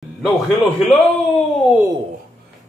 Hello, hello, hello!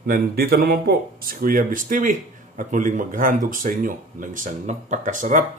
Nandito naman po si Kuya Bis TV at muling maghandog sa inyo ng isang napakasarap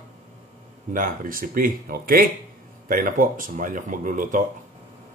na recipe. Okay? Tayo na po, samahan niyo ako magluluto.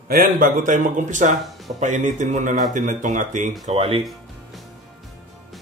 Ayan, bago tayo mag-umpisa, papainitin muna natin na itong ating kawali.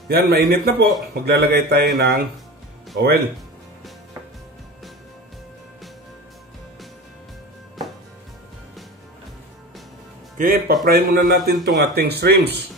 Yan, mainit na po. Maglalagay tayo ng oil. Okay, pa-fry muna natin itong ating shrimps.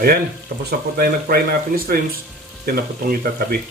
Ayan, tapos na po tayo nag-fry ng ating shrimps. Ito na po itong itatabi.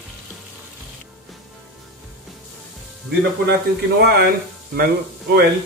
Hindi na po natin kinuhaan ng oil.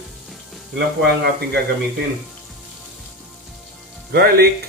Ilan po ang ating gagamitin. Garlic.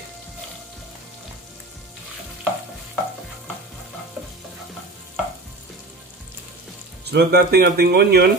Sunod natin ating onion.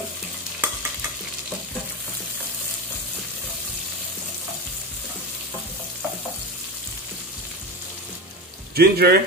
Ginger,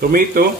tomato,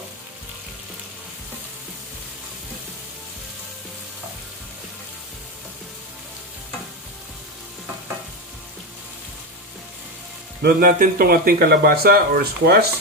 load natin itong ating kalabasa or squash,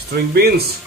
string beans,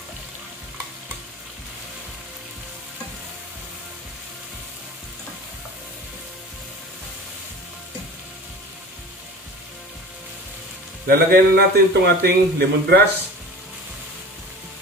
lalagay na natin itong ating lemongrass.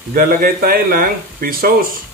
Lalagay tayo ng fish sauce.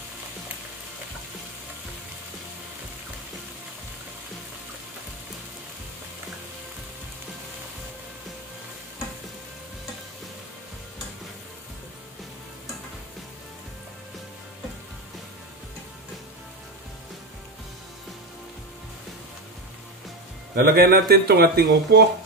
Lalagay natin itong ating upo.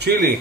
Chili.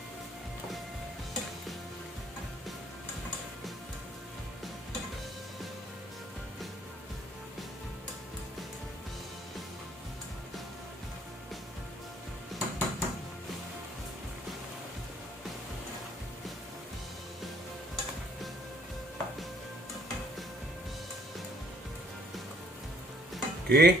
Okay.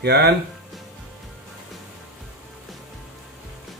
Yan.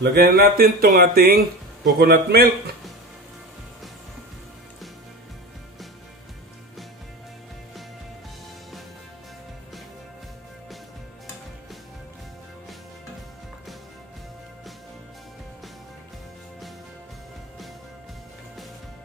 Lagyan natin itong ating coconut milk.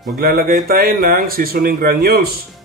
Maglalagay tayo ng seasoning granules.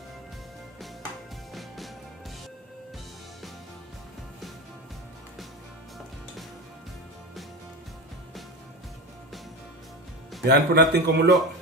Yan po natin kumulo.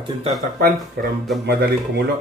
Ating tatakpan para madaling kumulo.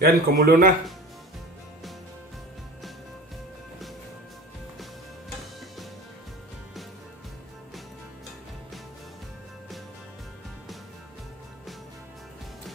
Yan, kumulo na.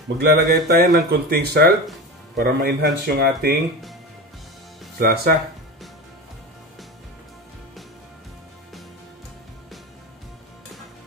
Maglalagay tayo ng konting salt para ma-enhance yung ating lasa.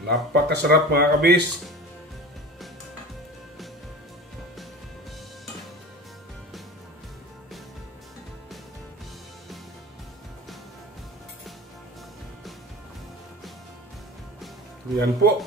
Napakasarap mga kabis. Yan po.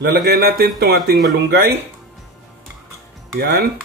lalagay natin itong ating malunggay. Yan.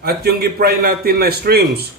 At yung i-fry natin na shrimps.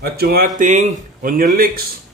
At yung ating onion leeks.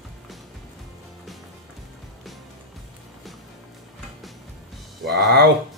Wow!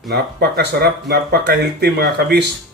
Napakasarap, napaka-healthy mga kabis.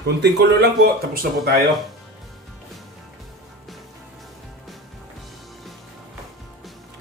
Kunting kulo lang po, tapos na po tayo.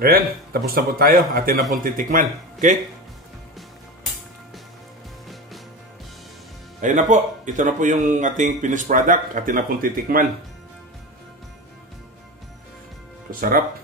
Ayan, tapos na po tayo. Atin na pong titikman. Okay? Ayan na po. Ito na po yung ating finished product. Atin na pong titikman. Sarap.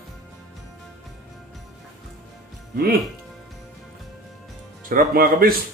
Sarap mga kabis.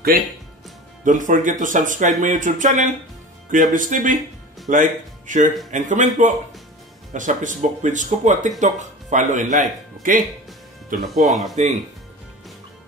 Okay? Don't forget to subscribe my YouTube channel, Kuya Biz TV. Like, share, and comment po. Sa Facebook page ko po at TikTok, follow and like. Okay? Ito na po ang ating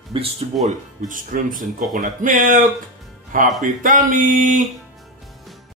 vegetable with shrimps and coconut milk. Happy tummy!